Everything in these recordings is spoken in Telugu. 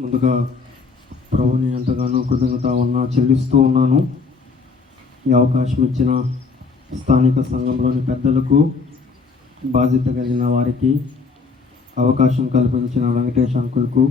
ముందుగా ప్రభుని ఎంతగానో కృతజ్ఞత చెల్లిస్తూ ఉన్నాను. ఈ అవకాశం ఇచ్చిన స్థానిక సంఘంలోని పెద్దలకు, బాధ్యత కలిగిన వారికి, అవకాశం కల్పించిన వెంకటేష్ అంకుల్కు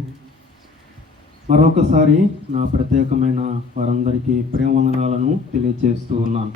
మరొకసారి నా ప్రత్యేకమైన వారందరికీ ప్రేమవందనాలను తెలియజేస్తూ ఉన్నాను.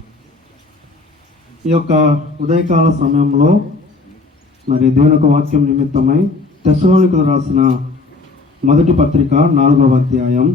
ఈ యొక్క ఉదయకాల సమయంలో మరి దేవుని యొక్క వాక్యం నిమిత్తమై తెస్సలోనికీయులకు రాసిన మొదటి పత్రిక 4వ అధ్యాయం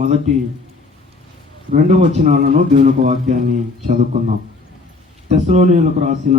మొదటి 2 వచనాలను దేవుని యొక్క వాక్యాన్ని చదువుకుందాం. తెస్సలోనికీయులకు రాసిన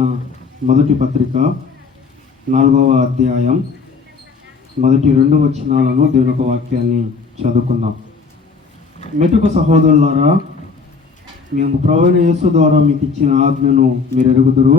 మొదటి పత్రిక 4వ అధ్యాయం మొదటి 2 వచనాలను దేవుని యొక్క వాక్యాన్ని చదువుకుందాం. మెట్టుకు సహోదరులారా, మేము ప్రభువైన యేసు ద్వారా మీకు ఇచ్చిన ఆజ్ఞను మీరు ఎరుగుదురు.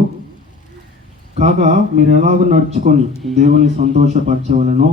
కాగా మీరు ఎలాగో నడుచుకొని దేవుని సంతోషపరచవలనో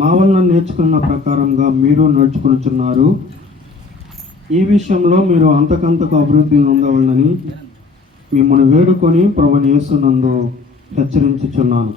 మా వలన నేర్చుకున్న ప్రకారంగా మీరు నడుచుకొనుచున్నారు. ఈ విషయంలో మీరు అంతకంతకు అభివృద్ధి పొందవలనని మిమ్మల్ని వేడుకొని ప్రభువైన యేసునందు హెచ్చరించుచున్నాను.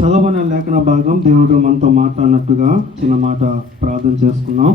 చదవని లేఖన భాగం దేవుడు మనతో మాట్లాడినట్టుగా చిన్న మాట ప్రార్థన చేసుకున్నాం.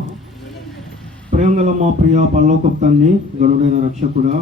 ప్రేమగల మా ప్రియ పరలోకపు తండ్రి, గరుడైన రక్షకుడా,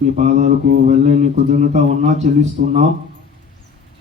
మీ పాదాలకు వెళ్ళని కృతజ్ఞత చెల్లిస్తున్నాం.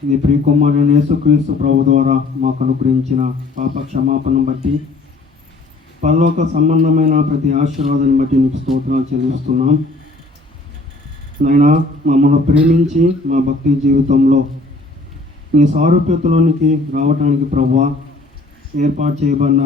నీ ప్రియ కుమారుడైన యేసుక్రీస్తు ప్రభు ద్వారా మాకు అనుగ్రహించిన పాప క్షమాపణను బట్టి, పరలోక సంబంధమైన ప్రతి ఆశీర్వాదాన్ని బట్టి నీకు స్తోత్రాలు చెల్లిస్తున్నాం. నాయనా, మమ్మల్ని ప్రేమించి మా భక్తి జీవితంలో నీ సారూప్యతలోనికి రావడానికి ప్రభువా ఏర్పాటు చేయబడిన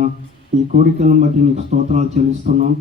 ఈ కోరికలను బట్టి నీకు స్తోత్రాలు చెల్లిస్తున్నాం.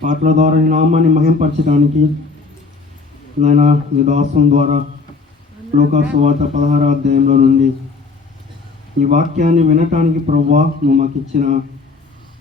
పాటల ద్వారా నీ నామాన్ని మహింపరచడానికి నాయన నీ దాసం ద్వారా లోకాసు సువార్త 16వ అధ్యాయంలో నుండి ఈ వాక్యాన్ని వినటానికి ప్రభువా నువ్వు మాకు ఇచ్చిన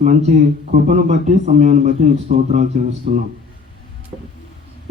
మంచి కృపను బట్టి, సమయాన్ని బట్టి నీకు స్తోత్రాలు చెల్లిస్తున్నాం.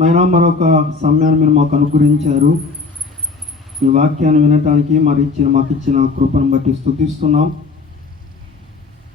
నాయన, మరొక సమయాన్ని మీరు మాకు అనుగ్రహించారు. ఈ వాక్యాన్ని వినటానికి మాకు ఇచ్చిన కృపను బట్టి స్తుతిస్తున్నాం.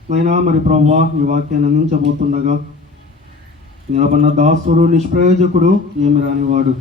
నాయనా, మరి ప్రభువా ఈ వాక్యాన్ని అందించబోతుండగా నిలబడిన దాసుడు నిష్ప్రయోజకుడు, ఏమి రానివాడు,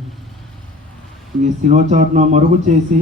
ఈ శిలోచాటున మరుగు చేసి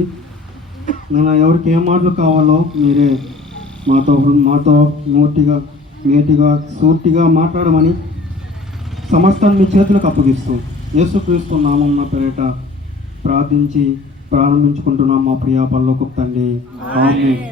నేను ఎవరికి ఏ మాటలు కావాలో మీరే మాతో నేటిగా సూటిగా మాట్లాడమని సమస్తాన్ని మీ చేతులకు అప్పగిస్తూ యేసుక్రీస్తు నామం పేరిట ప్రార్థించి ప్రారంభించుకుంటున్నాం మా ప్రియ పరలోకపు తండ్రి, ఆమేన్.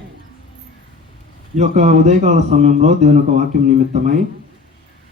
ఈ యొక్క ఉదయకాల సమయంలో దేవుని యొక్క వాక్యం నిమిత్తమై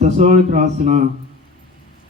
తెస్సలోనికీయులకు రాసిన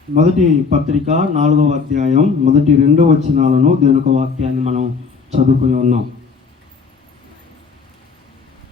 మొదటి పత్రిక 4వ అధ్యాయం మొదటి 2 వచనాలను దేవుని యొక్క వాక్యాన్ని మనం చదువుకుని ఉన్నాం.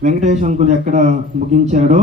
వెంకటేష్ అంకుల్ ఎక్కడ ముగించాడో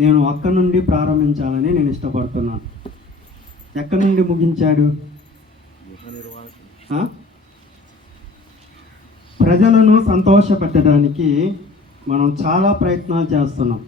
నేను అక్కడి నుండి ప్రారంభించాలని నేను ఇష్టపడుతున్నాను. ఎక్కడి నుండి ముగించాడు? ప్రజలను సంతోషపెట్టడానికి మనం చాలా ప్రయత్నాలు చేస్తున్నాం.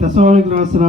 తెస్సలోనికీయులకు రాసిన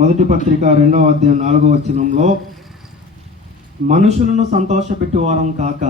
మొదటి పత్రిక 2వ అధ్యాయం 4వ వచనంలో మనుషులను సంతోషపెట్టేవారం కాక,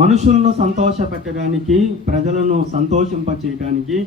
మనుషులను సంతోషపెట్టడానికి, ప్రజలను సంతోషింపచేయడానికి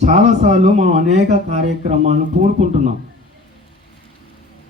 చాలాసార్లు మనం అనేక కార్యక్రమాలను పూనుకుంటున్నాం.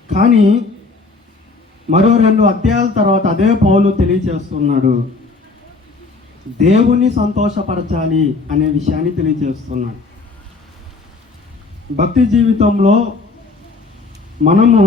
కానీ మరో 2 అధ్యాయాల తర్వాత అదే పౌలు తెలియజేస్తున్నాడు, దేవుని సంతోషపరచాలి అనే విషయాన్ని తెలియజేస్తున్నాడు. భక్తి జీవితంలో మనము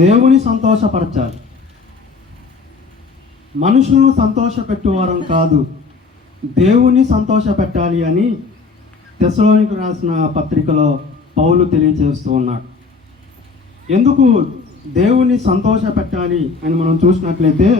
దేవుని సంతోషపరచాలి, మనుషులను సంతోషపెట్టేవారం కాదు, దేవుని సంతోషపెట్టాలి అని తెస్సలోనికీయులకు రాసిన పత్రికలో పౌలు తెలియజేస్తూ ఉన్నాడు. ఎందుకు దేవుని సంతోషపెట్టాలి అని మనం చూసినట్లయితే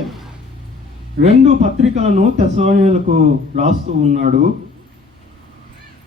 2 పత్రికలను తెస్సలోనికీయులకు రాస్తూ ఉన్నాడు.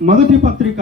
మొదటి పత్రిక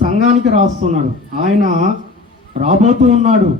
సంఘానికి రాస్తున్నాడు. ఆయన రాబోతూ ఉన్నాడు,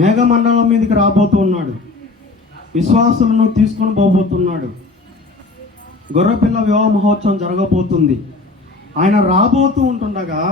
మేఘమండలం మీదకి రాబోతూ ఉన్నాడు, విశ్వాసులను తీసుకొని పోబోతున్నాడు, గొర్రెపిల్ల వివాహ మహోత్సవం జరగబోతుంది. ఆయన రాబోతూ ఉంటుండగా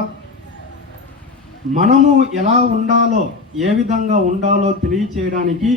మనము ఎలా ఉండాలో, ఏ విధంగా ఉండాలో తెలియచేయడానికి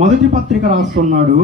మొదటి పత్రిక రాస్తున్నాడు.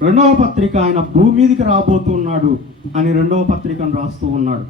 2వ పత్రిక ఆయన భూమి మీదకి రాబోతున్నాడు అని 2వ పత్రికను రాస్తూ ఉన్నాడు.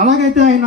అలాగైతే ఆయన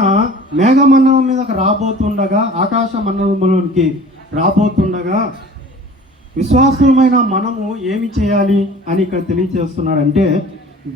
మేఘమండలం మీదకి రాబోతుండగా, ఆకాశ మండలంలోనికి రాబోతుండగా విశ్వాసులమైన మనము ఏమి చేయాలి అని ఇక్కడ తెలియజేస్తున్నాడంటే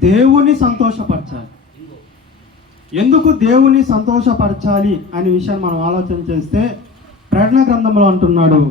దేవుని సంతోషపరచాలి. ఎందుకు దేవుని సంతోషపరచాలి అనే విషయాన్ని మనం ఆలోచన చేస్తే ప్రకటన గ్రంథంలో అంటున్నాడు,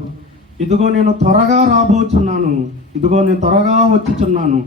ఇదిగో నేను త్వరగా రాబోచున్నాను, ఇదిగో నేను త్వరగా వచ్చుచున్నాను,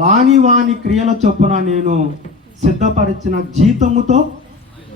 వాని క్రియల చొప్పున నేను సిద్ధపరిచిన జీతముతో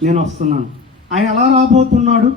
నేను వస్తున్నాను. ఆయన ఎలా రాబోతున్నాడు?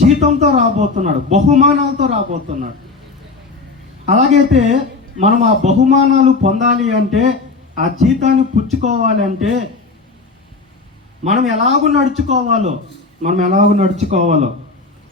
జీతంతో రాబోతున్నాడు, బహుమానాలతో రాబోతున్నాడు. అలాగైతే మనం ఆ బహుమానాలు పొందాలి అంటే, ఆ జీతాన్ని పుచ్చుకోవాలి అంటే మనం ఎలాగూ నడుచుకోవాలో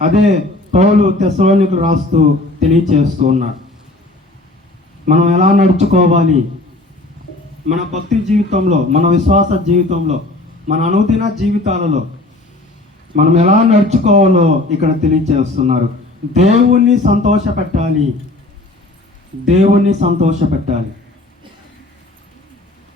అదే పౌలు తెస్సలోనికీయులకు రాస్తూ తెలియచేస్తూ ఉన్నాడు. మనం ఎలా నడుచుకోవాలి? మన భక్తి జీవితంలో, మన విశ్వాస జీవితంలో, మన అనుదిన జీవితాలలో మనం ఎలా నడుచుకోవాలో ఇక్కడ తెలియచేస్తున్నారు. దేవుణ్ణి సంతోషపెట్టాలి.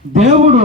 దేవుడు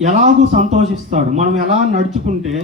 ఎలాగూ సంతోషిస్తాడు. మనం ఎలా నడుచుకుంటే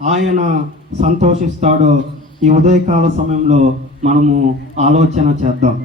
ఆయన సంతోషిస్తాడో ఈ ఉదయకాల సమయంలో మనము ఆలోచన చేద్దాం.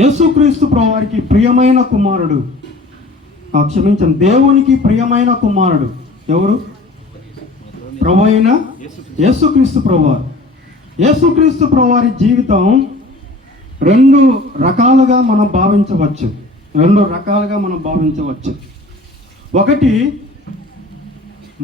యేసుక్రీస్తు ప్రభువారికి ప్రియమైన కుమారుడు, క్షమించండి, దేవునికి ప్రియమైన కుమారుడు ఎవరు? ప్రభు అయిన యేసుక్రీస్తు ప్రభువారు. యేసుక్రీస్తు ప్రభువారి జీవితం రెండు రకాలుగా మనం భావించవచ్చు. ఒకటి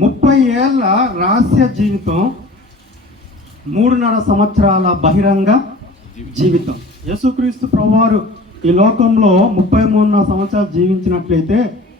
30 ఏళ్ళ రహస్య జీవితం, 3.5 సంవత్సరాల బహిరంగ జీవితం. యేసుక్రీస్తు ప్రభువారు ఈ లోకంలో 33.5 సంవత్సరాలు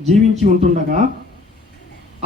జీవించి ఉంటుండగా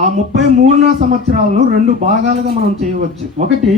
ఆ 33.5 సంవత్సరాలను 2 భాగాలుగా మనం చేయవచ్చు. ఒకటి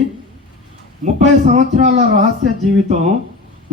30 సంవత్సరాల రహస్య జీవితం,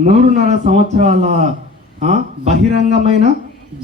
3.5 సంవత్సరాల బహిరంగమైన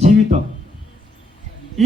జీవితం.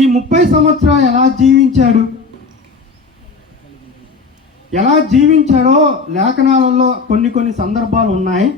ఈ 30 సంవత్సరాలు ఎలా జీవించాడో లేఖనాలలో కొన్ని సందర్భాలు ఉన్నాయి.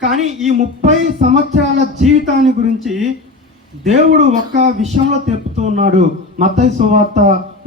కానీ ఈ 30 సంవత్సరాల జీవితాన్ని గురించి దేవుడు ఒక్క విషయంలో తెలుపుతూ ఉన్నాడు. మత్తయి సువార్త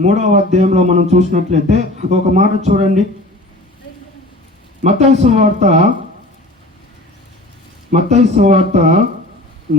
3వ అధ్యాయంలో మనం చూసినట్లయితే ఒక మాట చూడండి. మత్తయి సువార్త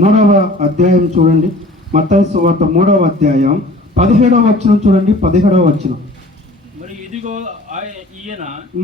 3వ అధ్యాయం చూడండి. మత్తయి సువార్త 3వ అధ్యాయం 17వ వచనం చూడండి. 17వ వచనం,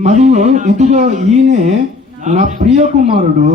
మరియు ఇదిగో ఈయనే నా ప్రియ కుమారుడు,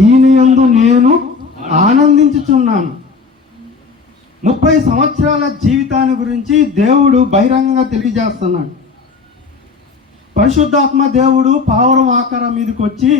ఈయన యందు నేను ఆనందించుచున్నాను. 30 సంవత్సరాల జీవితాన్ని గురించి దేవుడు బహిరంగంగా తెలియజేస్తున్నాడు. పరిశుద్ధాత్మ దేవుడు పావురం ఆకారం మీదకి వచ్చి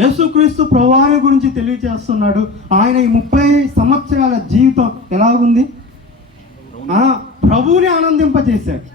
యేసుక్రీస్తు ప్రభువారి గురించి తెలియజేస్తున్నాడు. ఆయన ఈ 30 సంవత్సరాల జీవితం ఎలాగుంది? ప్రభువుని ఆనందింపజేశాడు.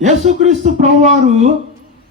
యేసుక్రీస్తు ప్రభువారు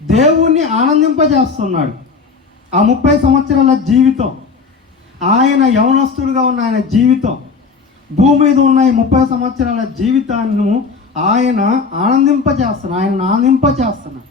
దేవుణ్ణి ఆనందింపజేస్తున్నాడు. ఆ 30 సంవత్సరాల జీవితం, ఆయన యవనస్తుడుగా ఉన్న ఆయన జీవితం, భూమి మీద ఉన్న ఈ 30 సంవత్సరాల జీవితాన్ని ఆయన ఆనందింపజేస్తున్నాడు.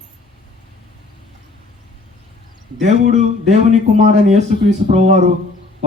దేవుని కుమారుని యేసుక్రీస్తు ప్రభువారు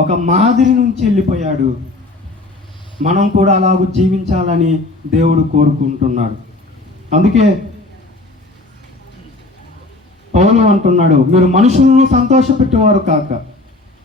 ఒక మాదిరి నుంచి వెళ్ళిపోయాడు. మనం కూడా అలాగూ జీవించాలని దేవుడు కోరుకుంటున్నాడు. అందుకే పౌలు అంటున్నాడు, మీరు మనుషులను సంతోషపెట్టేవారు కాక.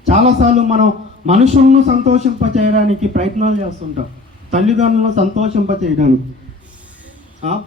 చాలాసార్లు మనం మనుషులను సంతోషింపచేయడానికి ప్రయత్నాలు చేస్తుంటాం. తల్లిదండ్రులను సంతోషింపచేయడానికి,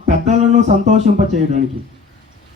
పెద్దలను సంతోషింపచేయడానికి,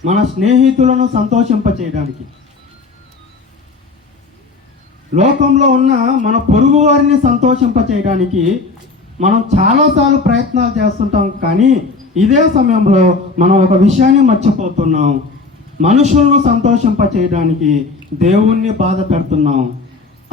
మన స్నేహితులను సంతోషింపచేయడానికి, లోకంలో ఉన్న మన పొరుగు వారిని సంతోషింపచేయడానికి మనం చాలాసార్లు ప్రయత్నాలు చేస్తుంటాం. కానీ ఇదే సమయంలో మనం ఒక విషయాన్ని మర్చిపోతున్నాం. మనుషులను సంతోషింపచేయడానికి దేవుణ్ణి బాధ పెడుతున్నాం.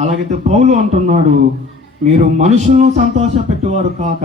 అలాగైతే పౌలు అంటున్నాడు, మీరు మనుషులను సంతోషపెట్టేవారు కాక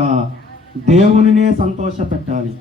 దేవునినే సంతోషపెట్టాలి.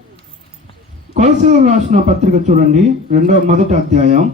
కొలసీలకు రాసిన పత్రిక చూడండి, 1వ అధ్యాయం.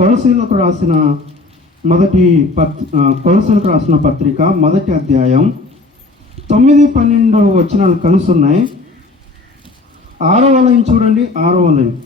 కొలసీలకు రాసిన పత్రిక 1వ అధ్యాయం 9-12 వచనాలు కలుస్తున్నాయి. 6వ లైన్ చూడండి. 6వ లైన్,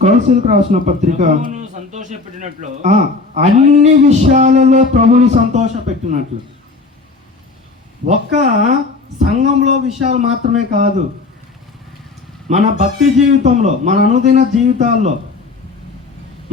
కొలసీలకు రాసిన పత్రిక, అన్ని విషయాలలో ప్రభువుని సంతోషపెట్టినట్లు. ఒక్క సంఘంలో విషయాలు మాత్రమే కాదు, మన భక్తి జీవితంలో, మన అనుదిన జీవితాల్లో,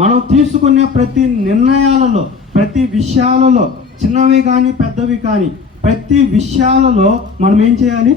మనం తీసుకునే ప్రతి నిర్ణయాలలో, ప్రతి విషయాలలో, చిన్నవి కానీ పెద్దవి కానీ, ప్రతి విషయాలలో మనం ఏం చేయాలి?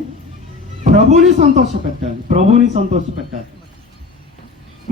ప్రభువుని సంతోషపెట్టాలి. ప్రభువుని సంతోషపెట్టాలి.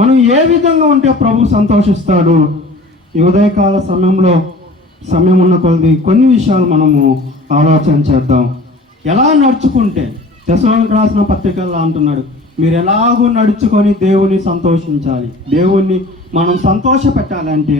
మనం ఏ విధంగా ఉంటే ప్రభు సంతోషిస్తాడు? ఈ ఉదయకాల సమయం ఉన్న కొన్ని విషయాలు మనము ఆలోచన చేద్దాం. ఎలా నడుచుకుంటే, తెస్సలోనికీయులకు రాసిన పత్రికల్లో అంటున్నాడు, మీరు ఎలాగూ నడుచుకొని దేవుని సంతోషించాలి. దేవుణ్ణి మనం సంతోష పెట్టాలంటే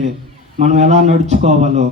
మనం ఎలా నడుచుకోవాలో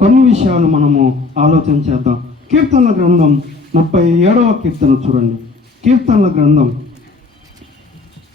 కొన్ని విషయాలు మనము ఆలోచన చేద్దాం. కీర్తనల గ్రంథం 37వ కీర్తన చూడండి. కీర్తనల గ్రంథం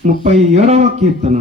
37వ కీర్తన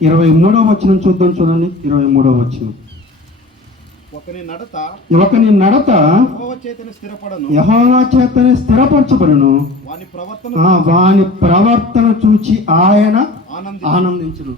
23వ వచనం చూద్దాం. చూడండి 23వ వచనం. ఒకని నడత యెహోవా చేతనే స్థిరపరచబడును, వాని ప్రవర్తన చూచి ఆయన ఆనందించును.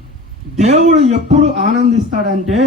దేవుడు ఎప్పుడు ఆనందిస్తాడంటే,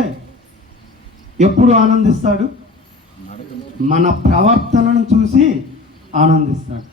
ఎప్పుడు ఆనందిస్తాడు? మన ప్రవర్తనను చూసి ఆనందిస్తాడు.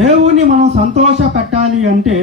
దేవుని మనం సంతోష పెట్టాలి అంటే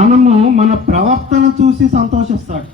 మనము మన ప్రవర్తన చూసి సంతోషిస్తాడు.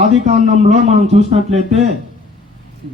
ఆదికాండంలో మనం చూసినట్లయితే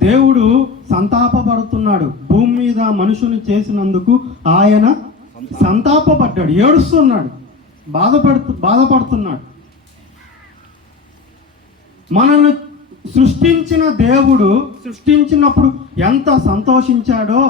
దేవుడు సంతాపపడుతున్నాడు. భూమి మీద మనుషుని చేసినందుకు ఆయన సంతాపపడ్డాడు, ఏడుస్తున్నాడు, బాధపడుతున్నాడు. మనల్ని సృష్టించిన దేవుడు సృష్టించినప్పుడు ఎంత సంతోషించాడో,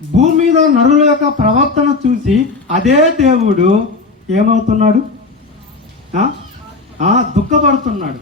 భూమి మీద నరుల యొక్క ప్రవర్తన చూసి అదే దేవుడు ఏమవుతున్నాడు? దుఃఖపడుతున్నాడు.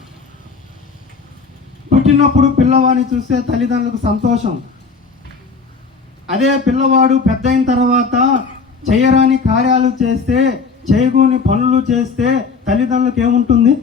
పుట్టినప్పుడు పిల్లవాడిని చూస్తే తల్లిదండ్రులకు సంతోషం. అదే పిల్లవాడు పెద్ద అయిన తర్వాత చేయరాని కార్యాలు చేస్తే, చేయగూని పనులు చేస్తే తల్లిదండ్రులకు ఏముంటుంది?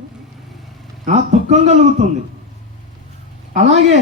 దుఃఖం కలుగుతుంది. అలాగే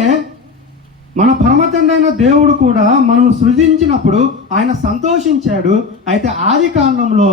మన పరమతండ్రి అయిన దేవుడు కూడా మనం సృజించినప్పుడు ఆయన సంతోషించాడు. అయితే ఆదికాండంలో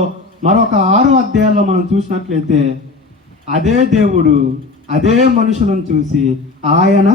మరొక 6 అధ్యాయాల్లో మనం చూసినట్లయితే అదే దేవుడు అదే మనుషులను చూసి ఆయన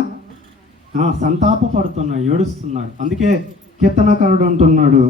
సంతాపపడుతున్నాడు, ఏడుస్తున్నాడు. అందుకే కీర్తనకారుడు అంటున్నాడు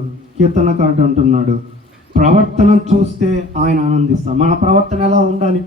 ప్రవర్తన చూస్తే ఆయన ఆనందిస్తాడు. మన ప్రవర్తన ఎలా ఉండాలి?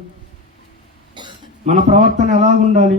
మన ప్రవర్తన ఎలా ఉండాలి?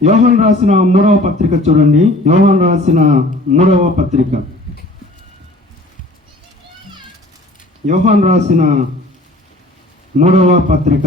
యోహాను రాసిన 3వ పత్రిక చూడండి. యోహాను రాసిన 3వ పత్రిక, యోహాను రాసిన 3వ పత్రిక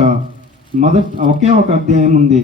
ఒకే ఒక అధ్యాయం ఉంది.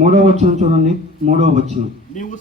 3వ వచనం చూడండి. 3వ వచనం. నీవు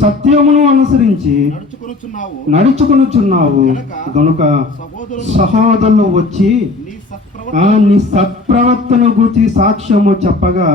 సత్యమును అనుసరించి నడుచుకొనుచున్నావు గనుక సహోదరులు వచ్చి నీ సత్ప్రవర్తన గూర్చి సాక్ష్యము చెప్పగా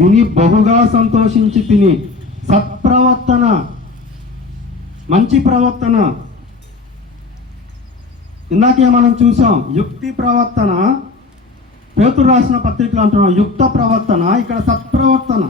విని బహుగా సంతోషించి తిని. సత్ప్రవర్తన, మంచి ప్రవర్తన. ఇందాకే మనం చూసాం యుక్తి ప్రవర్తన. పేతురు రాసిన పత్రికలు అంటున్నాం యుక్త ప్రవర్తన, ఇక్కడ సత్ప్రవర్తన.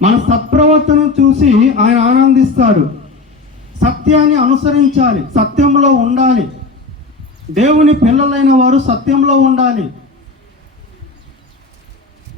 మన సత్ప్రవర్తన చూసి ఆయన ఆనందిస్తాడు. సత్యాన్ని అనుసరించాలి, సత్యంలో ఉండాలి. దేవుని పిల్లలైన వారు సత్యంలో ఉండాలి,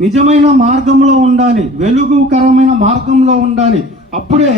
నిజమైన మార్గంలో ఉండాలి, వెలుగుకరమైన మార్గంలో ఉండాలి. అప్పుడే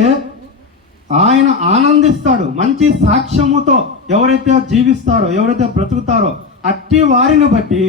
ఆయన ఆనందిస్తాడు. మంచి సాక్ష్యముతో ఎవరైతే జీవిస్తారో, ఎవరైతే బ్రతుకుతారో అట్టి వారిని బట్టి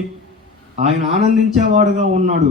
ఆయన ఆనందించేవాడుగా ఉన్నాడు.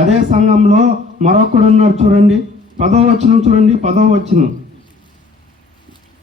అదే సంఘంలో మరొకడు ఉన్నాడు చూడండి. 10వ వచనం చూడండి. 10వ వచనం.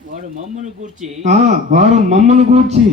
వాడు మమ్మను గూర్చి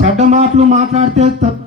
చెడ్డ మాటలు మాట్లాడితే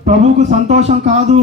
ప్రభువుకు సంతోషం కాదు.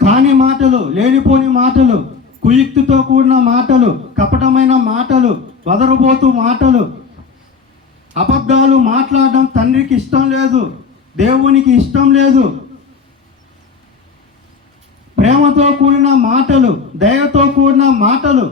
కాని మాటలు, లేనిపోని మాటలు, కుయుక్తితో కూడిన మాటలు, కపటమైన మాటలు, వదరుబోతు మాటలు, అబద్ధాలు మాట్లాడడం తండ్రికి ఇష్టం లేదు, దేవునికి ఇష్టం లేదు. ప్రేమతో కూడిన మాటలు, దయతో కూడిన మాటలు.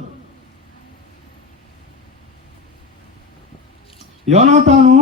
యోనాతాను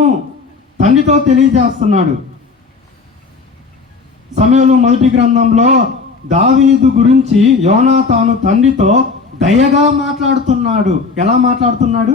తండ్రితో తెలియజేస్తున్నాడు. సమూయేలు మొదటి గ్రంథంలో దావీదు గురించి యోనాతాను తండ్రితో దయగా మాట్లాడుతున్నాడు. ఎలా మాట్లాడుతున్నాడు?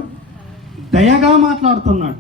దయగా మాట్లాడుతున్నాడు.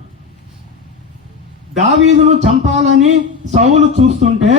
దావీదును చంపాలని సౌలు చూస్తుంటే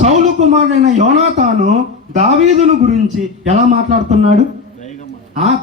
సౌలు కుమారుడైన యోనాతాను దావీదును గురించి ఎలా మాట్లాడుతున్నాడు?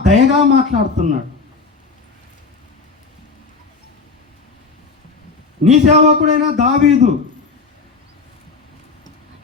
దయగా మాట్లాడుతున్నాడు. నీ సేవకుడైన దావీదు,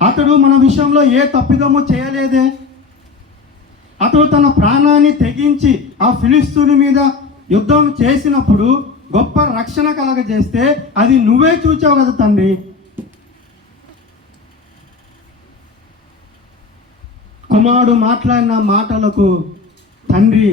అతడు మన విషయంలో ఏ తప్పిదము చేయలేదే. అతడు తన ప్రాణాన్ని తెగించి ఆ ఫిలిస్తీయుని మీద యుద్ధం చేసినప్పుడు గొప్ప రక్షణ కలగజేస్తే అది నువ్వే చూచావు కదా తండ్రి. కుమారుడు మాట్లాడిన మాటలకు తండ్రి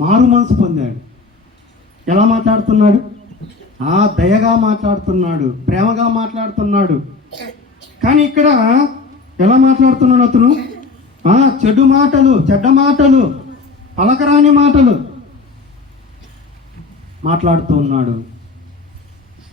మారు మనసు పొందాడు. ఎలా మాట్లాడుతున్నాడు? దయగా మాట్లాడుతున్నాడు, ప్రేమగా మాట్లాడుతున్నాడు. కానీ ఇక్కడ ఎలా మాట్లాడుతున్నాడు అతను? చెడు మాటలు, చెడ్డ మాటలు, పలకరాని మాటలు మాట్లాడుతూ ఉన్నాడు.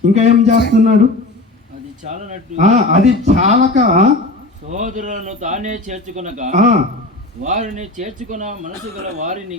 ఇంకా ఏం చేస్తున్నాడు? అది చాలక సహోదరులను తానే చేర్చుకొనక వారిని చేర్చుకున్న మనసు గల వారిని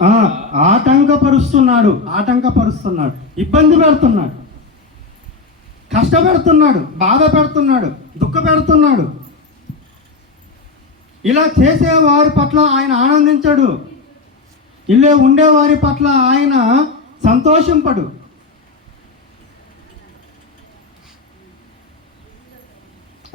ఆటంకపరుస్తున్నాడు, ఇబ్బంది పెడుతున్నాడు, కష్టపెడుతున్నాడు, బాధ పెడుతున్నాడు, దుఃఖ పెడుతున్నాడు. ఇలా చేసే వారి పట్ల ఆయన ఆనందించడు. ఇల్లే ఉండే వారి పట్ల ఆయన సంతోషింపడు.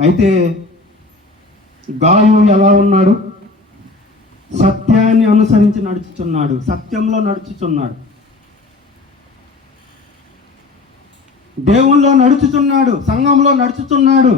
అయితే గాయు ఎలా ఉన్నాడు? సత్యాన్ని అనుసరించి నడుచుచున్నాడు, సత్యంలో నడుచుచున్నాడు, దేవుల్లో నడుచుచున్నాడు, సంఘంలో నడుచుచున్నాడు.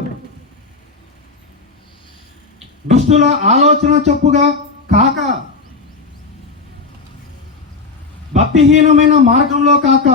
దుష్టుల ఆలోచన చొప్పుగా కాక, భక్తిహీనమైన మార్గంలో కాక,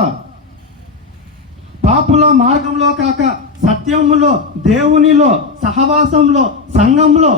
పాపుల మార్గంలో కాక, సత్యములో, దేవునిలో, సహవాసంలో, సంఘంలో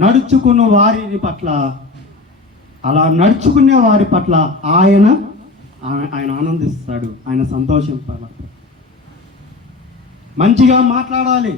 నడుచుకున్న వారి పట్ల, అలా నడుచుకునే వారి పట్ల ఆయన ఆనందిస్తాడు, ఆయన సంతోషించాలి. మంచిగా మాట్లాడాలి,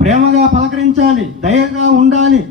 ప్రేమగా పలకరించాలి, దయగా ఉండాలి,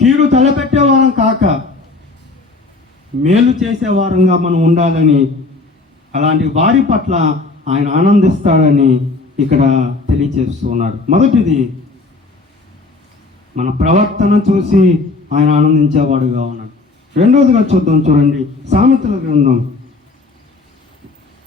కీడు తలపెట్టేవారం కాక మేలు చేసేవారంగా మనం ఉండాలని, అలాంటి వారి పట్ల ఆయన ఆనందిస్తాడని ఇక్కడ తెలియచేస్తున్నాడు. మొదటిది, మన ప్రవర్తన చూసి ఆయన ఆనందించేవాడుగా ఉన్నాడు. రెండవదిగా చూద్దాం, చూడండి, సామెతల గ్రంథం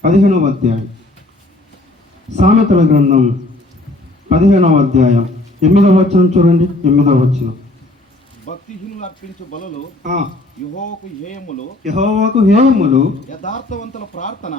15వ అధ్యాయం. సామెతల గ్రంథం 15వ అధ్యాయం 8వ వచనం చూడండి. 8వ వచనం, భక్తిహీనులు అర్పించు బలులు యెహోవాకు హేయములు, యథార్థవంతుల ప్రార్థన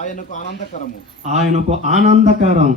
ఆయనకు ఆనందకరం.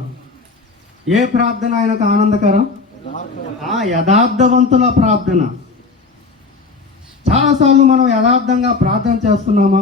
ఏ ప్రార్థన ఆయనకు ఆనందకరం? యథార్థవంతుల ప్రార్థన. చాలాసార్లు మనం యథార్థంగా ప్రార్థన చేస్తున్నామా?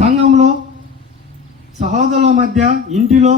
సంఘంలో, సహోదరుల మధ్య, ఇంటిలో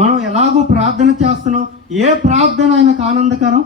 మనం ఎలాగూ ప్రార్థన చేస్తున్నాం? ఏ ప్రార్థన ఆయనకు ఆనందకరం?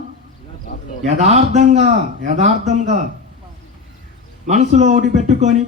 యథార్థంగా మనసులో ఒకటి పెట్టుకొని,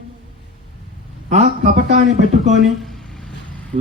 కపటాన్ని పెట్టుకొని,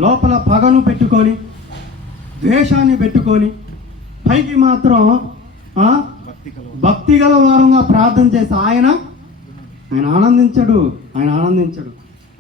లోపల పగను పెట్టుకొని, ద్వేషాన్ని పెట్టుకొని, పైకి మాత్రం భక్తి గల వారంగా ప్రార్థన చేసి ఆయన ఆనందించడు.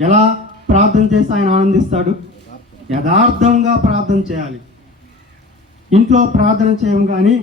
ఎలా ప్రార్థన చేసి ఆయన ఆనందిస్తాడు? యథార్థంగా ప్రార్థన చేయాలి. ఇంట్లో ప్రార్థన చేయం, కానీ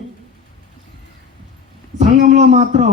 సంఘంలో మాత్రం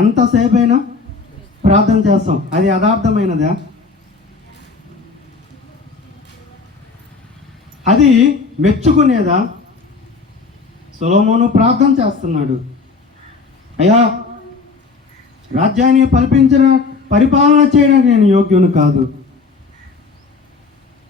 ఎంతసేపు అయినా ప్రార్థన చేస్తాం. అది యథార్థమైనదా? అది మెచ్చుకునేదా? సొలొమోను ప్రార్థన చేస్తున్నాడు, అయ్యా, రాజ్యాన్ని పరిపాలన చేయడానికి నేను యోగ్యుని కాదు,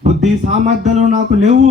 బుద్ధి సామర్థ్యాలు నాకు లేవు.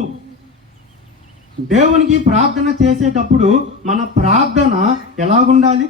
దేవునికి ప్రార్థన చేసేటప్పుడు మన ప్రార్థన ఎలాగుండాలి?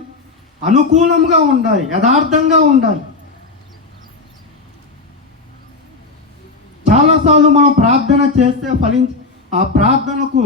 అనుకూలంగా ఉండాలి, యథార్థంగా ఉండాలి. చాలాసార్లు మనం ప్రార్థన చేస్తే ఆ ప్రార్థనకు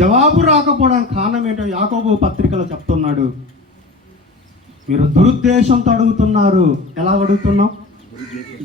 జవాబు రాకపోవడానికి కారణం ఏంటో యాకోబు పత్రికలో చెప్తున్నాడు. మీరు దురుద్దేశంతో అడుగుతున్నారు. ఎలా అడుగుతున్నాం?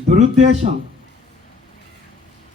దురుద్దేశం.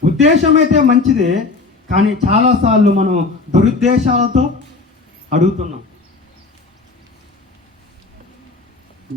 ఉద్దేశం అయితే మంచిదే, కానీ చాలాసార్లు మనం దురుద్దేశాలతో అడుగుతున్నాం.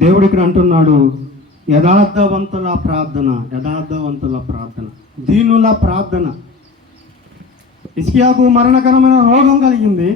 దేవుడు ఇక్కడ అంటున్నాడు, యథార్థవంతుల ప్రార్థన, యథార్థవంతుల ప్రార్థన, దీనుల ప్రార్థన. హిజ్కియాకు మరణకరమైన రోగం కలిగింది.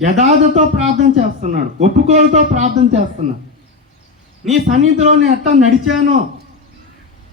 యథార్థతో ప్రార్థన చేస్తున్నాడు, ఒప్పుకోలుతో ప్రార్థన చేస్తున్నాడు. నీ సన్నిధిలో నేను ఎట్లా నడిచానో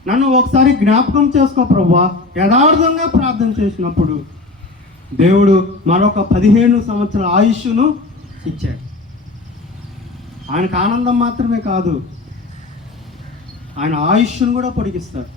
నన్ను ఒకసారి జ్ఞాపకం చేసుకో ప్రభువా. యథార్థంగా ప్రార్థన చేసినప్పుడు దేవుడు మరొక 15 సంవత్సరాల ఆయుష్ను ఇచ్చాడు. ఆయనకు ఆనందం మాత్రమే కాదు, ఆయన ఆయుష్ను కూడా పొడిగిస్తాడు.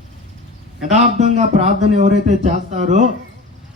యథార్థంగా ప్రార్థన ఎవరైతే చేస్తారో,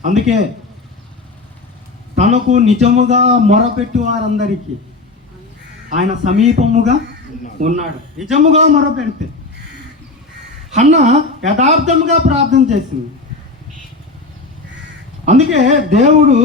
అందుకే తనకు నిజముగా మొరపెట్టు వారందరికీ ఆయన సమీపముగా ఉన్నాడు. నిజముగా మొరపెడితే హన్న యథార్థముగా ప్రార్థన చేసింది. అందుకే దేవుడు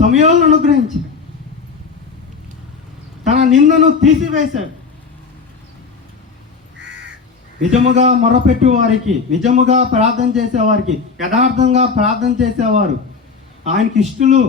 సమయాలను అనుగ్రహించాడు, తన నిందను తీసివేశాడు. నిజముగా మొరపెట్టు వారికి, నిజముగా ప్రార్థన చేసేవారికి, యథార్థంగా ప్రార్థన చేసేవారు ఆయనకి ఇష్టలు.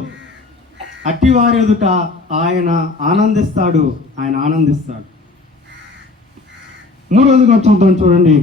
అట్టి వారి ఎదుట ఆయన ఆనందిస్తాడు, ఆయన ఆనందిస్తాడు. మూడవదిగా చూద్దాం, చూడండి.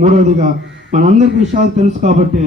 మూడవదిగా మనందరికి విషయాలు తెలుసు కాబట్టి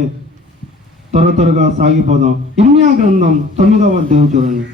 త్వరగా సాగిపోదాం. ఇర్మియా గ్రంథం 9వ అధ్యాయం చూడండి.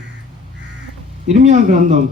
ఇర్మియా గ్రంథం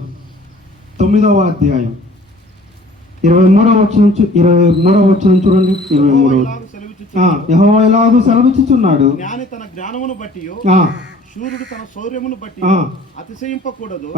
9వ అధ్యాయం 23వ వచనం చూడండి. 23వ యెహోవా ఇలాగు సెలవిచ్చుచున్నాడు, జ్ఞాని తన జ్ఞానమును బట్టి, శూరుడు తన శౌర్యమును బట్టి అతిశయింపకూడదు.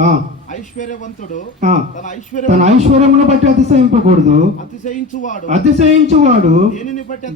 ఐశ్వర్యవంతుడు తన ఐశ్వర్యమును బట్టి అతిశయింపకూడదు. అతిశయించువాడు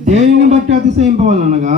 దేనిని బట్టి అతిశయింపవాలనగా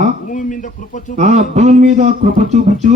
భూమి మీద కృప చూపుచు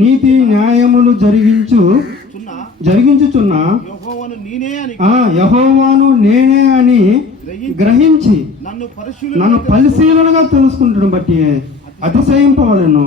నీతి న్యాయములు జరిగించుచున్నా యెహోవాను నేనే అని గ్రహించి నన్ను పరిశీలనగా తెలుసుకుంటున్న బట్టి అతిశయింపవలను.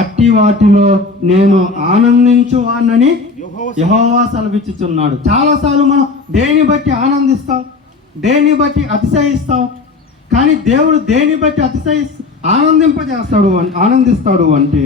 అట్టి వాటిలో నేను ఆనందించువానని యెహోవా సెలవిచ్చుచున్నాడు. చాలాసార్లు మనం దేని బట్టి ఆనందిస్తాం, దేని బట్టి అతిశయిస్తాం. కానీ దేవుడు దేని బట్టి ఆనందిస్తాడు అంటే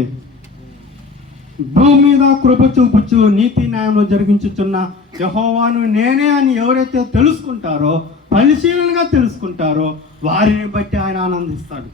భూమి మీద కృప చూపుచు నీతి న్యాయంలో జరిగించుచున్న యెహోవాను నేనే అని ఎవరైతే తెలుసుకుంటారో, పరిశీలనగా తెలుసుకుంటారో వారిని బట్టి ఆయన ఆనందిస్తాడు.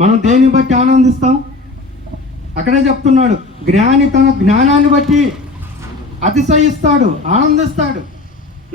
మనం దేన్ని బట్టి ఆనందిస్తాం? అక్కడే చెప్తున్నాడు, జ్ఞాని తన జ్ఞానాన్ని బట్టి అతిశయిస్తాడు, ఆనందిస్తాడు.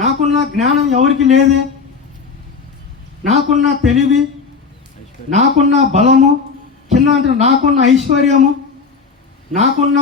నాకున్న జ్ఞానం ఎవరికి లేదే, నాకున్న తెలివి, నాకున్న బలము, కింద అంటే నాకున్న ఐశ్వర్యము, నాకున్న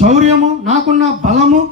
శౌర్యము, నాకున్న బలము.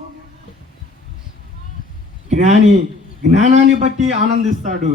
జ్ఞాని జ్ఞానాన్ని బట్టి ఆనందిస్తాడు.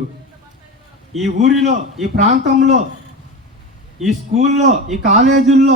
ఈ ఊరిలో, ఈ ప్రాంతంలో, ఈ స్కూల్లో, ఈ కాలేజీల్లో,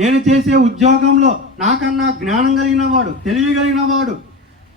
నేను చేసే ఉద్యోగంలో నాకన్నా జ్ఞానం కలిగిన వాడు, తెలివి కలిగిన వాడు,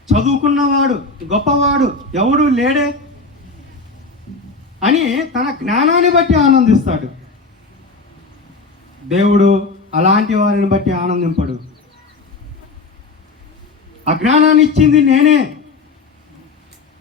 చదువుకున్నవాడు, గొప్పవాడు ఎవడు లేడే అని తన జ్ఞానాన్ని బట్టి ఆనందిస్తాడు. దేవుడు అలాంటి వారిని బట్టి ఆనందింపడు. అజ్ఞానాన్ని ఇచ్చింది నేనే,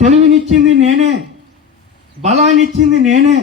తెలివినిచ్చింది నేనే, బలాన్ని ఇచ్చింది నేనే,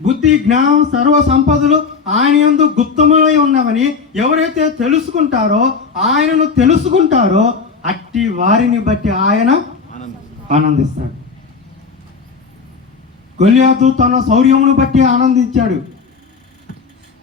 బుద్ధి జ్ఞానం సర్వ సంపదలు ఆయన యందు గుప్తములై ఉన్నవని ఎవరైతే తెలుసుకుంటారో, ఆయనను తెలుసుకుంటారో అట్టి వారిని బట్టి ఆయన ఆనందిస్తాడు. గొల్యాతు తన శౌర్యమును బట్టి ఆనందించాడు.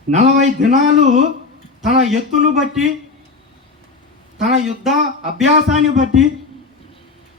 40 దినాలు తన ఎత్తును బట్టి, తన యుద్ధ అభ్యాసాన్ని బట్టి,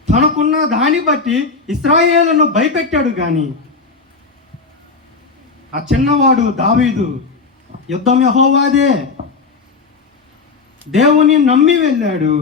తనకున్న దాన్ని బట్టి ఇశ్రాయేలును భయపెట్టాడు. కానీ ఆ చిన్నవాడు దావీదు యుద్ధం యెహోవాదే, దేవుని నమ్మి వెళ్ళాడు.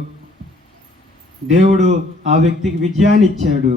దేవుడు ఆ వ్యక్తికి విజయాన్ని ఇచ్చాడు.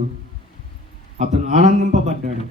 అతను ఆనందింపబడ్డాడు.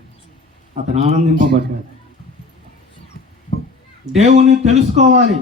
దేవుని తెలుసుకోవాలి.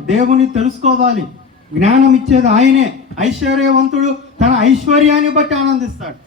జ్ఞానం ఇచ్చేది ఆయనే. ఐశ్వర్యవంతుడు తన ఐశ్వర్యాన్ని బట్టి ఆనందిస్తాడు.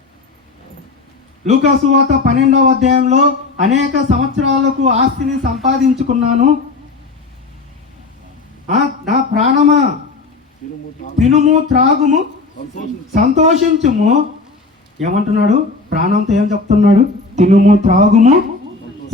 లూకా సువార్త 12వ అధ్యాయంలో అనేక సంవత్సరాలకు ఆస్తిని సంపాదించుకున్నాను, నా ప్రాణమా తినుము త్రాగుము సంతోషించుము. ఏమంటున్నాడు? ప్రాణంతో ఏం చెప్తున్నాడు? తినుము త్రాగుము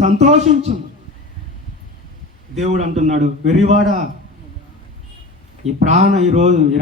సంతోషించుము. దేవుడు అంటున్నాడు, వెర్రివాడా ఈ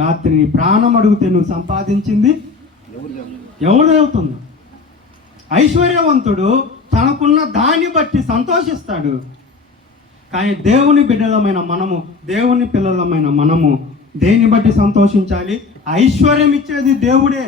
రాత్రి నీ ప్రాణం అడిగితే నువ్వు సంపాదించింది ఎవరు చెప్పలేదు. ఎవరు అవుతుంది? ఐశ్వర్యవంతుడు తనకున్న దాన్ని బట్టి సంతోషిస్తాడు. కానీ దేవుని బిడ్డలమైన మనము, దేవుని పిల్లలమైన మనము దేన్ని బట్టి సంతోషించాలి? ఐశ్వర్యం ఇచ్చేది దేవుడే.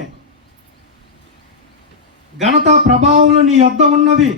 ఘనత ప్రభావములు నీ యొద్ద ఉన్నవి.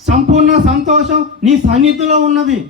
సంపూర్ణ సంతోషం నీ సన్నిధిలో ఉన్నది.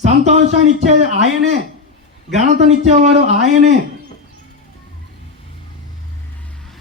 సంతోషాన్ని ఇచ్చేది ఆయనే, ఘనతనిచ్చేవాడు ఆయనే,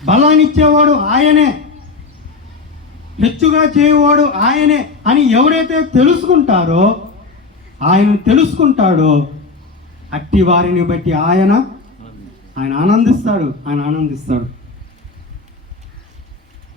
బలాన్ని ఇచ్చేవాడు ఆయనే, హెచ్చుగా చేయవాడు ఆయనే అని ఎవరైతే తెలుసుకుంటారో, ఆయన తెలుసుకుంటాడో అట్టి వారిని బట్టి ఆయన ఆనందిస్తాడు.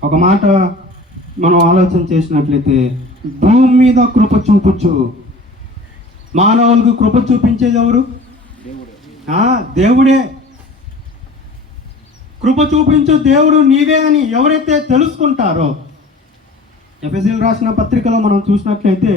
ఒక మాట మనం ఆలోచన చేసినట్లయితే, భూమి మీద కృప చూపుచు, మానవులకు కృప చూపించేది ఎవరు? దేవుడే. కృప చూపించు దేవుడు నీవే అని ఎవరైతే తెలుసుకుంటారో, ఎఫెసీయులకు రాసిన పత్రికలో మనం చూసినట్లయితే,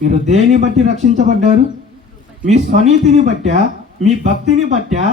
మీరు దేని బట్టి రక్షించబడ్డారు? మీ స్వనీతిని బట్టా, మీ భక్తిని బట్టా,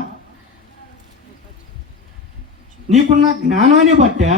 నీకున్న జ్ఞానాన్ని బట్టా,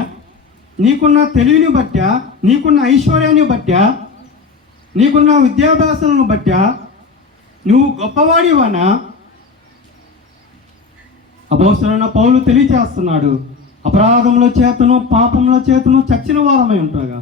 నీకున్న తెలివిని బట్టా, నీకున్న ఐశ్వర్యాన్ని బట్టా, నీకున్న విద్యాభ్యాసాలను బట్టా నువ్వు గొప్పవాడివనా? అపోస్తలుడైన పౌలు తెలియచేస్తున్నాడు, అపరాధంలో చేతను పాపంలో చేతను చచ్చిన వారమై ఉంటాగా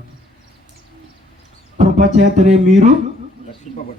కృప చేతనే మీరు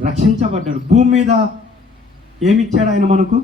రక్షించబడ్డాడు. భూమి మీద ఏమిచ్చాడు ఆయన? మనకు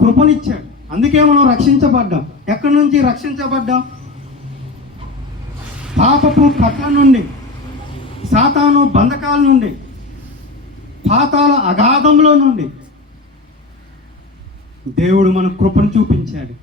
కృపనిచ్చాడు. అందుకే మనం రక్షించబడ్డాం. ఎక్కడి నుంచి రక్షించబడ్డాం? పాపపు పట్ల నుండి, సాతాను బంధకాల నుండి, పాతాళ అగాధంలో నుండి దేవుడు మన కృపను చూపించాడు.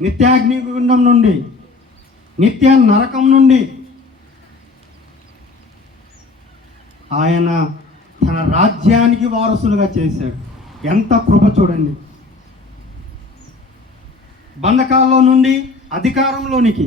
నిత్యాగ్నిగుండం నుండి, నిత్య నరకం నుండి ఆయన తన రాజ్యానికి వారసులుగా చేశాడు. ఎంత కృప చూడండి. బంధకాల్లో నుండి అధికారంలోనికి,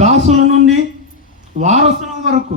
దాసుల నుండి వారసుల వరకు,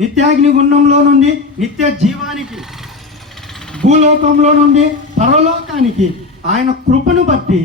నిత్యాగ్నిగుండంలో నుండి నిత్య జీవానికి, భూలోకంలో నుండి పరలోకానికి ఆయన కృపను బట్టి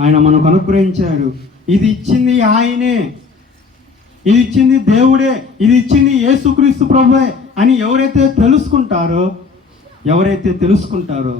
ఆయన మనకు అనుగ్రహించాడు. ఇది ఇచ్చింది ఆయనే, ఇది ఇచ్చింది దేవుడే, ఇది ఇచ్చింది యేసుక్రీస్తు ప్రభువే అని ఎవరైతే తెలుసుకుంటారో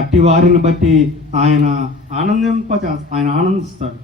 అట్టి వారిని బట్టి ఆయన ఆనందిస్తాడు.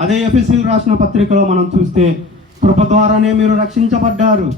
అదే ఎఫెసీయులకు రాసిన పత్రికలో మనం చూస్తే, కృప ద్వారానే మీరు రక్షించబడ్డారు.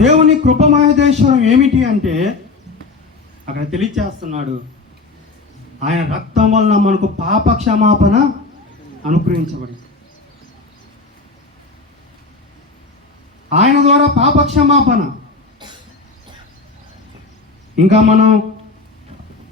దేవుని కృపమహేశ్వరం ఏమిటి అంటే అక్కడ తెలియచేస్తున్నాడు, ఆయన రక్తం వలన మనకు పాప క్షమాపణ అనుగ్రహించబడింది. ఆయన ద్వారా పాప క్షమాపణ. ఇంకా మనం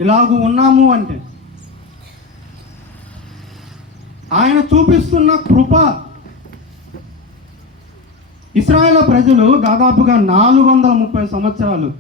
ఇలాగూ ఉన్నాము అంటే ఆయన చూపిస్తున్న కృప. ఇశ్రాయేలు ప్రజలు దాదాపుగా 430 సంవత్సరాలు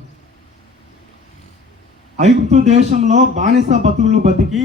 ఐగుప్తు దేశంలో బానిస బతుకులు బతికి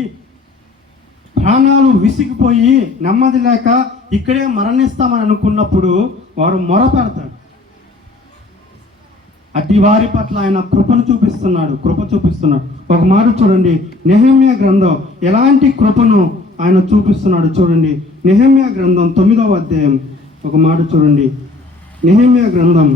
ప్రాణాలు విసిగిపోయి నెమ్మది లేక ఇక్కడే మరణిస్తామని అనుకున్నప్పుడు వారు మొర పెడతారు. అట్టి వారి పట్ల ఆయన కృప చూపిస్తున్నాడు. ఒక మాట చూడండి, నెహెమ్యా గ్రంథం ఎలాంటి కృపను ఆయన చూపిస్తున్నాడు చూడండి. నెహెమ్యా గ్రంథం 9వ అధ్యాయం ఒక మాట చూడండి. నెహెమ్యా గ్రంథం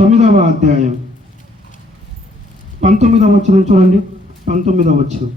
9వ అధ్యాయం 19వ వచనం చూడండి. 19వ వచనం,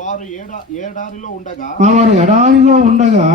వారు ఎడారిలో ఉండగా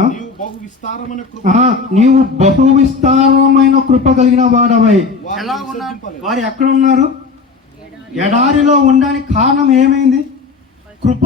నీవు బహు విస్తారమైన కృప కలిగిన వాడవై. ఎలా ఉన్నారు వారు? ఎక్కడ ఉన్నారు? ఎడారిలో ఉండడానికి కారణం ఏమైంది? కృప.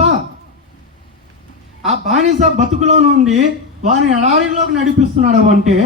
ఆ బానిస బతుకులో నుండి వారిని ఎడారిలోకి నడిపిస్తున్నాడు అంటే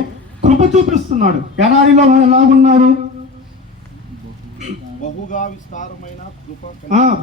కృప చూపిస్తున్నాడు. ఎడారిలో వారు ఎలాగున్నారు?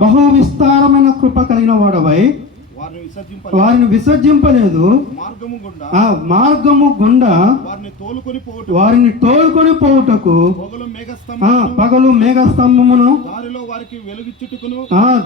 బహు విస్తారమైన కృప కలిగిన వాడవై వారిని విసర్జింపలేదు. మార్గము గుండా వారిని తోలుకొని పోవుటకు పగలు మేఘస్తంభమును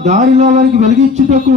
దారిలో వారికి వెలిగించుటకు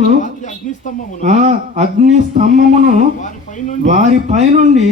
అగ్ని స్తంభమును వారి పైనుండి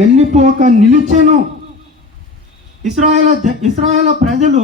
వెళ్ళిపోక నిలిచెను. ఇశ్రాయేలు ప్రజలు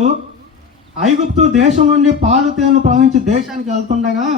ఐగుప్తు దేశం నుండి పాలు తేనెలు ప్రవహించి దేశానికి వెళ్తుండగా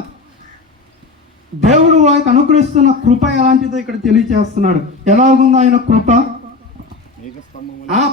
దేవుడు వారికి అనుగ్రహిస్తున్న కృప ఎలాంటిదో ఇక్కడ తెలియచేస్తున్నాడు. ఎలాగుందో ఆయన కృప?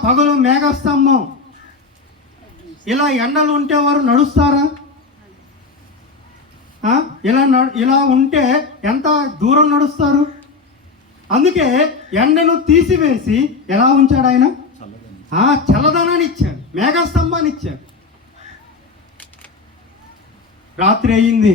పగలు మేఘస్తంభం. ఇలా ఎండలు ఉంటే వారు నడుస్తారా? ఇలా ఉంటే ఎంత దూరం నడుస్తారు? అందుకే ఎండను తీసివేసి ఎలా ఉంచాడు ఆయన? చల్లదనాన్ని ఇచ్చాడు, మేఘస్తంభాన్ని ఇచ్చాడు. రాత్రి అయింది,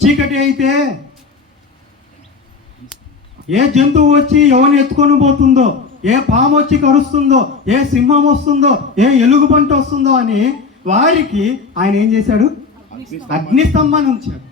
చీకటి అయితే ఏ జంతువు వచ్చి ఎవరిని ఎత్తుకొని పోతుందో, ఏ పాము వచ్చి కరుస్తుందో, ఏ సింహం వస్తుందో, ఏ ఎలుగుబంట వస్తుందో అని వారికి ఆయన ఏం చేశాడు? అగ్నిస్తంభాన్ని ఉంచాడు.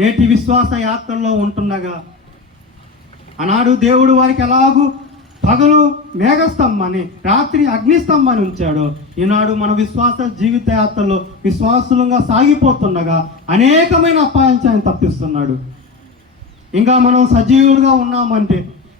నేటి విశ్వాస యాత్రలో ఉంటుండగా ఆనాడు దేవుడు వారికి ఎలాగూ పగలు మేఘస్తంభాన్ని, రాత్రి అగ్నిస్తంభాన్ని ఉంచాడు. ఈనాడు మన విశ్వాస జీవిత యాత్రలో విశ్వాసులంగా సాగిపోతుండగా అనేకమైన అపాయించి ఆయన తప్పిస్తున్నాడు. ఇంకా మనం సజీవులుగా ఉన్నామంటే,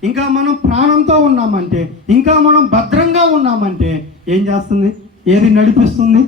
ఇంకా మనం ప్రాణంతో ఉన్నామంటే, ఇంకా మనం భద్రంగా ఉన్నామంటే ఏం చేస్తుంది? ఏది నడిపిస్తుంది?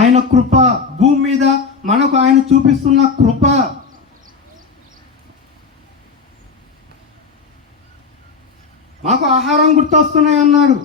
ఆయన కృప. భూమి మీద మనకు ఆయన చూపిస్తున్న కృప. మాకు ఆహారం గుర్తొస్తున్నాయి అన్నాడు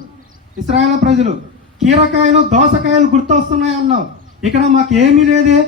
ఇశ్రాయేలు ప్రజలు. కీరకాయలు దోసకాయలు గుర్తొస్తున్నాయి అన్నావు. ఇక్కడ మాకు ఏమీ లేదే.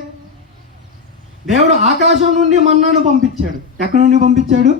దేవుడు ఆకాశం నుండి మన్నాను పంపించాడు. ఎక్కడి నుండి పంపించాడు?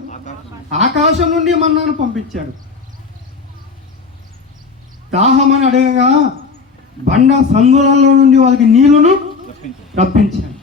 ఆకాశం నుండి మన్నాను పంపించాడు. దాహమని అడగగా బండ సందులలో నుండి వాళ్ళకి నీళ్లను రప్పించాడు.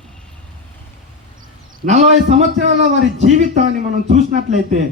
40 సంవత్సరాల వారి జీవితాన్ని మనం చూసినట్లయితే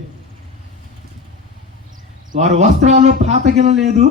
వారు వస్త్రాలు పాతగిలలేదు,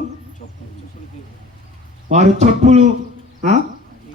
వారు చెప్పులు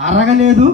అరగలేదు.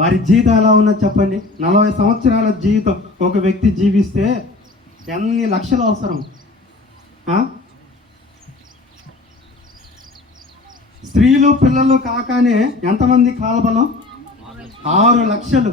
వారి జీవితం ఎలా ఉన్నది చెప్పండి? 40 సంవత్సరాల జీవితం ఒక వ్యక్తి జీవిస్తే ఎన్ని లక్షలు అవసరం? స్త్రీలు పిల్లలు కాకానే ఎంతమంది కాలబలం? 6 లక్షలు.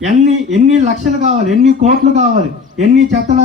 ఎన్ని లక్షలు కావాలి? ఎన్ని కోట్లు కావాలి? ఎన్ని జతల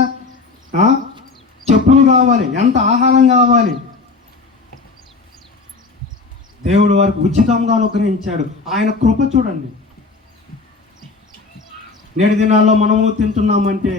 చెప్పులు కావాలి? ఎంత ఆహారం కావాలి? దేవుడు వారికి ఉచితంగా అనుగ్రహించాడు. ఆయన కృప చూడండి. నేటి దినాల్లో మనము తింటున్నామంటే,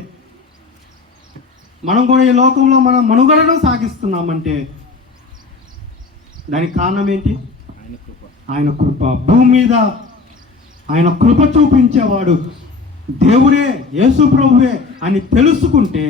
మనం కూడా ఈ లోకంలో మన మనుగడను సాగిస్తున్నామంటే దానికి కారణం ఏంటి? ఆయన కృప. భూమి మీద ఆయన కృప చూపించేవాడు దేవుడే, యేసు ప్రభువే అని తెలుసుకుంటే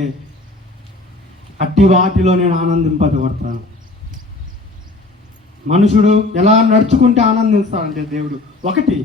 అట్టి వాటిలో నేను ఆనందింపబడతాను. మనుషుడు ఎలా నడుచుకుంటే ఆనందిస్తాడంటే దేవుడు ఒకటి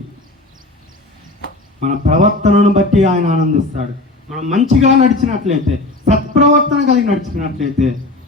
మన ప్రవర్తనను బట్టి ఆయన ఆనందిస్తాడు. మనం మంచిగా నడిచినట్లయితే, సత్ప్రవర్తన కలిగి నడిచినట్లయితే,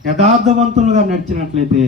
యథార్థవంతులుగా నడిచినట్లయితే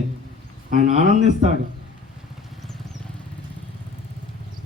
ఆయన ఆనందిస్తాడు.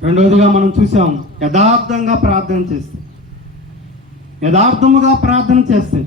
రెండవదిగా మనం చూసాం, యథార్థంగా ప్రార్థన చేస్తే, యథార్థముగా ప్రార్థన చేస్తే.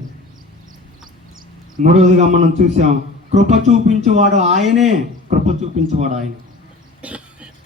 మూడవదిగా మనం చూసాం, కృప చూపించేవాడు ఆయనే. కృప చూపించేవాడు ఆయన.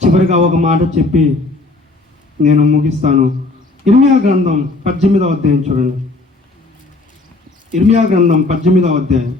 చివరిగా ఒక మాట చెప్పి నేను ముగిస్తాను. ఇర్మియా గ్రంథం 18వ అధ్యాయం చూడండి. ఇర్మియా గ్రంథం 18వ అధ్యాయం.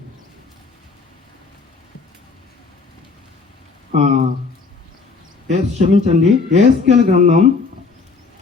క్షమించండి, యెహెజ్కేలు గ్రంథం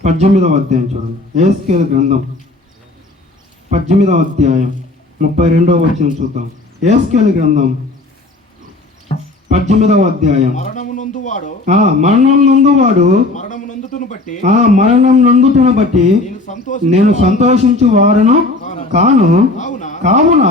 18వ అధ్యాయం చూడండి. యెహెజ్కేలు గ్రంథం 18వ అధ్యాయం 32వ వచనం చూద్దాం. యెహెజ్కేలు గ్రంథం 18వ అధ్యాయం. మరణం నందువాడు మరణం నందుటను బట్టి నేను సంతోషించు వారును కాను. కావున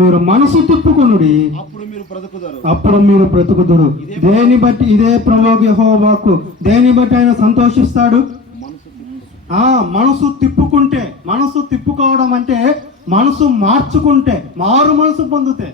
మీరు మనసు తిప్పుకొనుడి, అప్పుడు మీరు బ్రతుకుదురు. దేని బట్టి? ఇదే ప్రభువు యెహోవా వాక్కు. దేని బట్టి ఆయన సంతోషిస్తాడు? మనసు తిప్పుకుంటే. మనసు తిప్పుకోవడం అంటే మనసు మార్చుకుంటే, మారు మనసు పొందితే.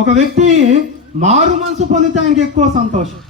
ఒక వ్యక్తి మారు మనసు పొందితే ఆయనకి ఎక్కువ సంతోషం.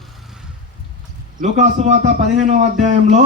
లూకాసు వార్త 15వ అధ్యాయంలో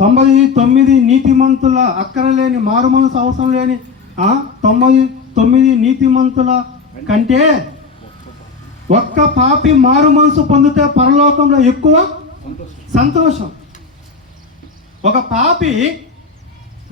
99 నీతిమంతుల అక్కరలేని మారు మనసు అవసరం లేని 99 నీతిమంతుల కంటే ఒక్క పాపి మారు మనసు పొందితే పరలోకంలో ఎక్కువ సంతోషం. ఒక పాపి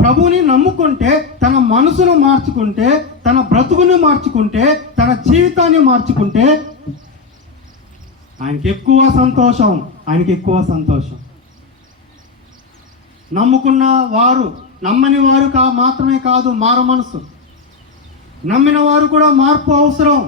ప్రభుని నమ్ముకుంటే, తన మనసును మార్చుకుంటే, తన బ్రతుకుని మార్చుకుంటే, తన జీవితాన్ని మార్చుకుంటే ఆయనకి ఎక్కువ సంతోషం, ఆయనకి ఎక్కువ సంతోషం. నమ్ముకున్న వారు, నమ్మని వారు మాత్రమే కాదు మారు మనసు, నమ్మిన వారు కూడా మార్పు అవసరం.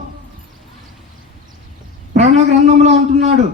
ప్రకటన గ్రంథంలో అంటున్నాడు,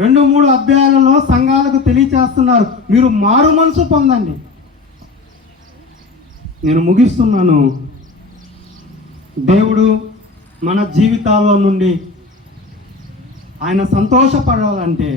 2-3 అధ్యాయాలలో సంఘాలకు తెలియచేస్తున్నారు, మీరు మారు మనసు పొందండి. నేను ముగిస్తున్నాను. దేవుడు మన జీవితాల్లో నుండి ఆయన సంతోషపడాలంటే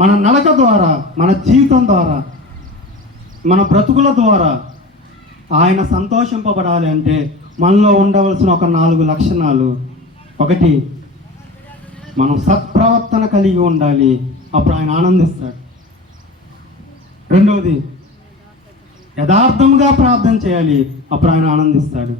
మన నడక ద్వారా, మన జీవితం ద్వారా, మన బ్రతుకుల ద్వారా ఆయన సంతోషింపబడాలి అంటే మనలో ఉండవలసిన ఒక 4 లక్షణాలు. 1, మనం సత్ప్రవర్తన కలిగి ఉండాలి, అప్పుడు ఆయన ఆనందిస్తాడు. 2, యథార్థంగా ప్రార్థన చేయాలి, అప్పుడు ఆయన ఆనందిస్తాడు.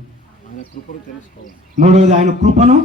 ఆయన కృపను తెలుసుకోవాలి. 3, ఆయన కృపను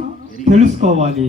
తెలుసుకోవాలి.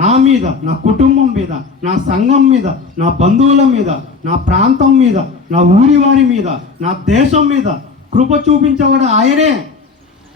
నా మీద, నా కుటుంబం మీద, నా సంఘం మీద, నా బంధువుల మీద, నా ప్రాంతం మీద, నా ఊరి వారి మీద, నా దేశం మీద కృప చూపించేవాడు ఆయనే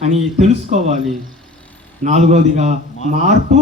అని తెలుసుకోవాలి. 4, మార్పు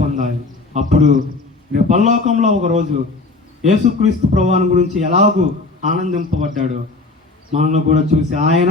పొందాలి. అప్పుడు పరలోకంలో ఒకరోజు యేసుక్రీస్తు ప్రభువుని గురించి ఎలాగూ ఆనందింపబడ్డాడో మనల్ని కూడా చూసి ఆయన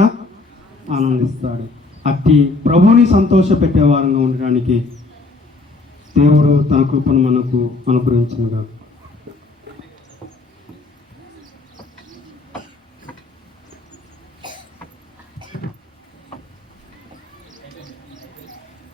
ఆనందిస్తాడు. అట్టి ప్రభువుని సంతోషపెట్టే వారంగా ఉండడానికి దేవుడు తన కృపను మనకు అనుగ్రహించుగాక.